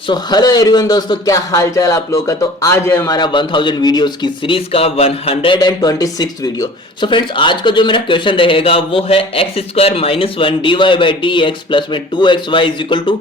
Hello everyone दोस्तों, क्या हाल चाल आप लोगों का। तो आज है हमारा 1000 वीडियोस की सीरीज का 126 वीडियो। फ्रेंड्स, आज का जो मेरा क्वेश्चन रहेगा वो है X square minus one D Y by D x plus में 2xy इज इक्वल टू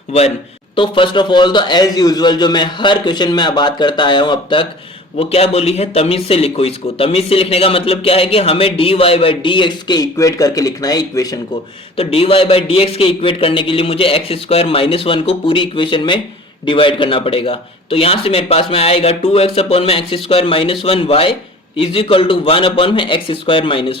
1। तो फर्स्ट ऑफ ऑल, तो एज यूजुअल जो मैं हर क्वेश्चन में बात करता आया हूं अब तक, वो क्या बोली है, तमीज से लिखो इसको। तमीज से लिखने का मतलब क्या है कि हमें D Y by D X के इक्वेट करके लिखना है इक्वेशन को। तो D Y by D X के इक्वेट करने के लिए मुझे एक्स स्क्वायर माइनस वन को पूरी इक्वेशन में डिवाइड करना पड़ेगा। तो यहां से मेरे पास में आएगा 2x अपॉन में X square minus one Y is equal to 1 upon में एक्स स्क्वायर माइनस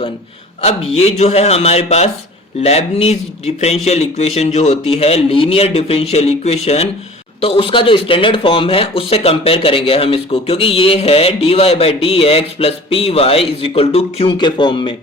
वन। अब ये जो है हमारे पास लेबनीज डिफरेंशियल इक्वेशन जो होती है, लीनियर डिफरेंशियल इक्वेशन, तो उसका जो स्टैंडर्ड फॉर्म है उससे कंपेयर करेंगे हम इसको, क्योंकि ये है D Y by D x plus P Y is equal to Q के फॉर्म में,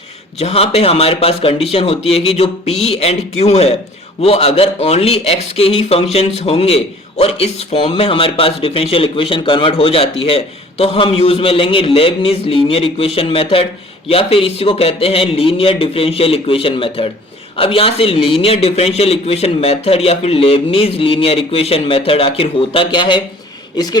जहां पे हमारे पास कंडीशन होती है कि जो p एंड q है वो अगर ओनली x के ही फंक्शंस होंगे और इस फॉर्म में हमारे पास डिफरेंशियल इक्वेशन कन्वर्ट हो जाती है, तो हम यूज में लेंगे लेबनीज लीनियर इक्वेशन मेथड, या फिर इसी को कहते हैं लीनियर डिफरेंशियल इक्वेशन मेथड। अब यहां से लीनियर डिफरेंशियल इक्वेशन मेथड या फिर लेबनीज लीनियर इक्वेशन मेथड आखिर होता क्या है, इसकी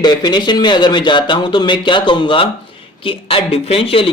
डेफिनेशन में अगर मैं जाता हूं तो मैं क्या कहूंगा कि a differential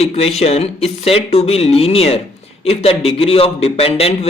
equation is said to be linear if the degree of dependent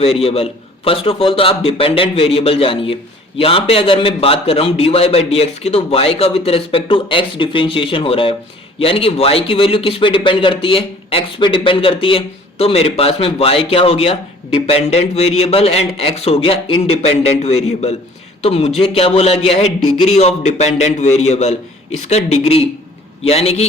variable first of all तो आप डिपेंडेंट वेरिएबल जानिए। यहाँ पे अगर मैं बात कर रहा हूँ dy बाई डी एक्स की, तो y का with respect to x differentiation हो रहा है, यानी कि y की वैल्यू किस पे डिपेंड करती है, x पे डिपेंड करती है। तो मेरे पास में y क्या हो गया, डिपेंडेंट वेरिएबल, एंड x हो गया इंडिपेंडेंट वेरिएबल। तो मुझे क्या बोला गया है, डिग्री ऑफ डिपेंडेंट वेरिएबल, इसका डिग्री यानी कि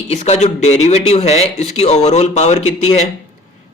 इसका जो डेरिवेटिव है इसकी ओवरऑल पावर कितनी है,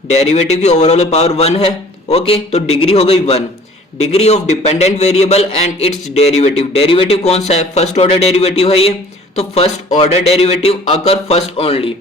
डेरिवेटिव की ओवरऑल पावर 1 है। ओके, तो डिग्री हो गई 1। Degree of dependent variable and it's derivative, derivative कौन सा है, फर्स्ट ऑर्डर डेरिवेटिव है ये, तो फर्स्ट ऑर्डर डेरिवेटिव अकर फर्स्ट ओनली,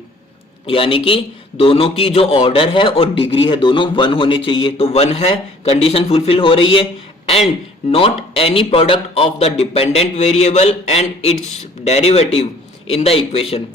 यानी कि दोनों की जो ऑर्डर है और डिग्री है दोनों 1 होने चाहिए। तो 1 है, कंडीशन फुलफिल हो रही है। And not any product of the dependent variable and it's derivative in the equation.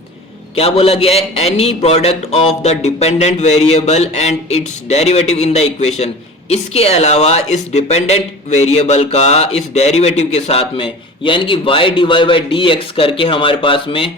क्या बोला गया है, any product of the dependent variable and it's derivative in the equation. इसके अलावा इस डिपेंडेंट वेरिएबल का इस डेरिवेटिव के साथ में, यानी कि y dy by D x करके हमारे पास में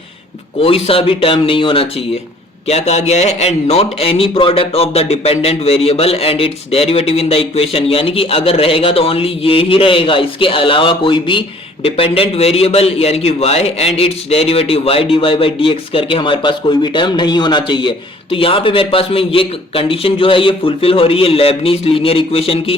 कोई सा भी टर्म नहीं होना चाहिए। क्या कहा गया है, and not any product of the dependent variable and it's derivative in the equation, यानी कि अगर रहेगा तो ओनली ये ही रहेगा, इसके अलावा कोई भी डिपेंडेंट वेरिएबल यानी कि y and it's derivative y dy by D x करके हमारे पास कोई भी टर्म नहीं होना चाहिए। तो यहाँ पे मेरे पास में ये कंडीशन जो है ये फुलफिल हो रही है लेबनीज लीनियर इक्वेशन की।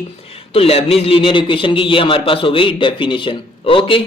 तो लेबनीज लीनियर इक्वेशन की ये हमारे पास हो गई definition. Okay,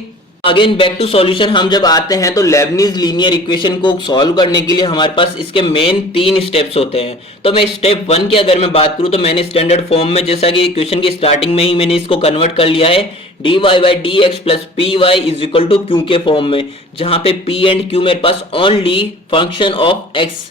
again back to solution. हम जब आते हैं तो लेबनीज लीनियर इक्वेशन को सॉल्व करने के लिए हमारे पास इसके मेन 3 स्टेप्स होते हैं। तो मैं स्टेप 1 की अगर मैं बात करूं तो मैंने स्टैंडर्ड फॉर्म में, जैसा कि इक्वेशन की स्टार्टिंग में ही मैंने इसको कन्वर्ट कर लिया है dy by D x plus P Y is equal to Q के फॉर्म में, जहां पे p एंड q मेरे पास only function of x।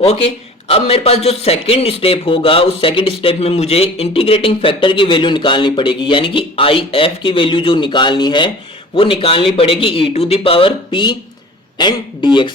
Okay, अब मेरे पास जो सेकंड स्टेप होगा उस सेकंड स्टेप में मुझे इंटीग्रेटिंग फैक्टर की वैल्यू निकालनी पड़ेगी, यानी कि if की वैल्यू जो निकालनी है वो निकालनी पड़ेगी e to the power p and dx,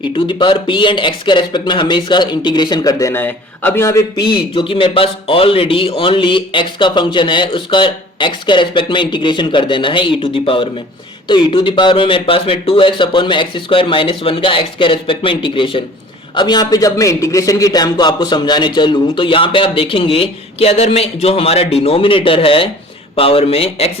e to the power p एंड x के रेस्पेक्ट में हमें इसका इंटीग्रेशन कर देना है। अब यहाँ पे p जो कि मेरे पास ऑलरेडी ओनली x का फंक्शन है, उसका x के रेस्पेक्ट में इंटीग्रेशन कर देना है e टू द पावर में। तो e टू द पावर में मेरे पास में 2x अपॉन में एक्स स्क्वायर माइनस 1 का x के रेस्पेक्ट में इंटीग्रेशन। अब यहाँ पे जब मैं इंटीग्रेशन की टर्म को आपको समझाने चलूं तो यहाँ पे आप देखेंगे कि अगर मैं जो हमारा डिनोमिनेटर है पावर में एक्स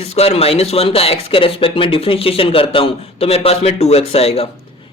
स्क्वायर माइनस 1 का x के रेस्पेक्ट में डिफरेंशिएशन करता हूं तो मेरे पास में 2x आएगा,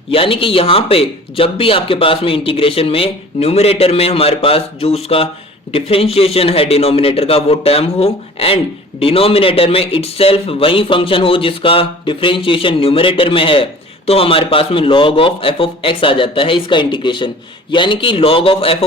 यानी कि यहाँ पे जब भी आपके पास में इंटीग्रेशन में न्यूमरेटर में हमारे पास जो उसका डिफरेंशिएशन है डिनोमिनेटर का वो टर्म हो, एंड डिनोमिनेटर में इटसेल्फ वही फंक्शन हो जिसका डिफरेंशिएशन न्यूमरेटर में है, तो हमारे पास में log of f of x आ जाता है इसका इंटीग्रेशन। यानी कि log of f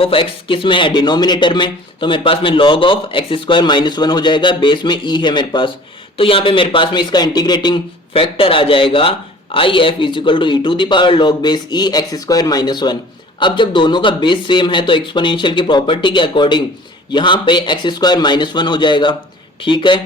of x किस में है, डिनोमिनेटर में, तो मेरे पास में log of x square minus 1 हो जाएगा, बेस में e है मेरे पास। तो यहाँ पे मेरे पास में इसका इंटीग्रेटिंग फैक्टर आ जाएगा if is equal to E to the power log base e X square minus 1। अब जब दोनों का बेस सेम है तो एक्सपोनेंशियल की प्रॉपर्टी के अकॉर्डिंग यहाँ पे एक्स स्क्वायर माइनस 1 हो जाएगा। ठीक है,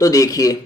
तो देखिए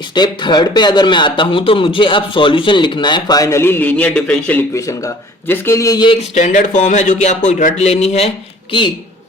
स्टेप 3 पे अगर मैं आता हूं तो मुझे अब सॉल्यूशन लिखना है फाइनली लीनियर डिफरेंशियल इक्वेशन का, जिसके लिए ये एक स्टैंडर्ड फॉर्म है जो कि आपको रट लेनी है कि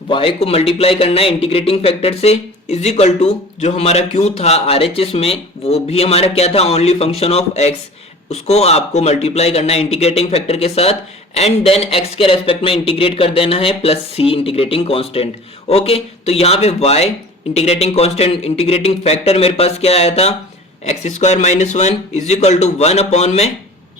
y को मल्टीप्लाई करना है इंटीग्रेटिंग फैक्टर से, इज इक्वल टू जो हमारा q था RHS में वो भी हमारा क्या था, ओनली फंक्शन ऑफ x, उसको आपको मल्टीप्लाई करना है इंटीग्रेटिंग फैक्टर के साथ एंड देन x के रेस्पेक्ट में इंटीग्रेट कर देना है plus c integrating constant. Okay, तो यहाँ पे y integrating constant integrating factor मेरे पास क्या आया था, X square minus 1 is equal to 1 upon में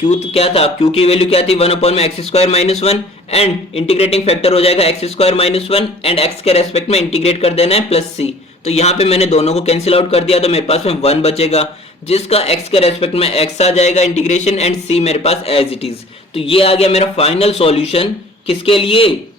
q क्या था, q की वैल्यू क्या थी 1 अपॉन में X square minus 1 and integrating factor हो जाएगा x square minus 1 and x के रेस्पेक्ट में इंटीग्रेट कर देना है प्लस c। तो यहाँ पे मैंने दोनों को कैंसिल आउट कर दिया तो मेरे पास में 1 बचेगा जिसका x के रेस्पेक्ट में x आ जाएगा इंटीग्रेशन एंड c मेरे पास एज इट इज। तो ये आ गया मेरा फाइनल सॉल्यूशन किसके लिए,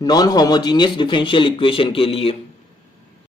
नॉन होमोजीनियस डिफरेंशियल इक्वेशन के लिए।